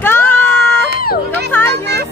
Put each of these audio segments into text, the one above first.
Go! Go, partner!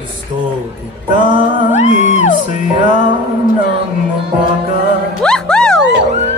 Gusto kitang isayaw ng mabagal.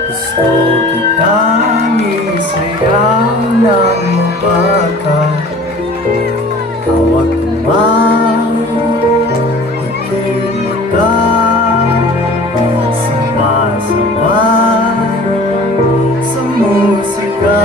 Gusto kitang isayaw ng mabagal. Hawak kamay, ikay mata, sumasabay sa musika.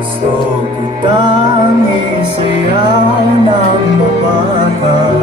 Gusto kitang isayaw ng mabagal.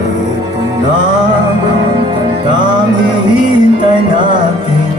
Ito na ang kantang hihintay natin.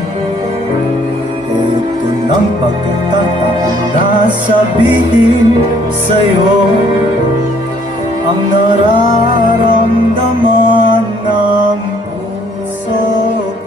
Ito ng pagkakataon na sabihin sa'yo ang nararamdaman ng puso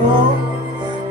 ko.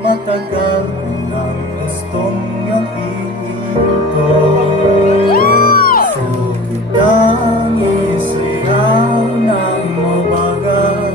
Matagal ko nang gustong ihinto. Gusto kitang isayaw ng mabagal.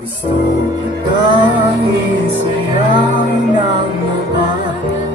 Gusto kitang isayaw ng mabagal.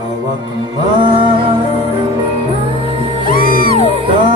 Hawak kamay, ikay mata,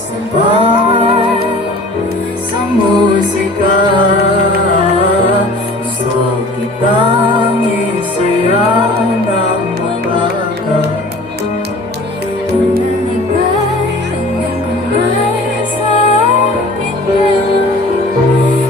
sumasabay sa musika. Gusto kitang isayaw ng mabagal.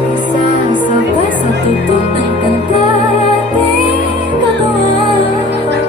Isasabay sa tutok ng kanta ating katawan.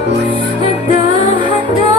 Handa-handa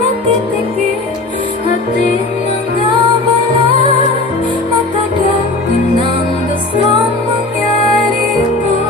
natitikip ating mga balat. Matagal ko nang gustong mangyari ito.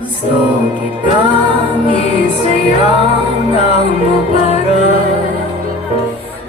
Gusto kitang isayaw ng mabagal.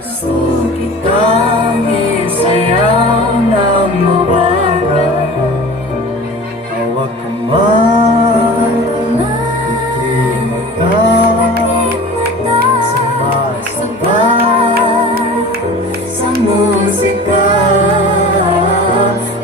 Gusto kitang isayaw ng mabagal. Hawak kamay, ikay mata, sumasabay sa musika.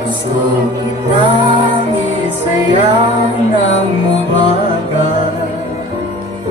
Gusto kitang isayaw ng mabagal.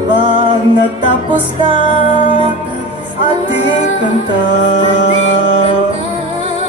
Pag natapos na ating kanta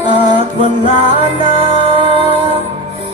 at wala na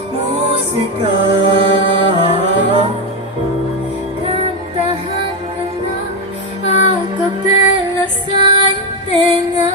musika, Kantahan ka na a cappella sa iyong tenga.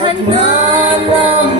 at nalang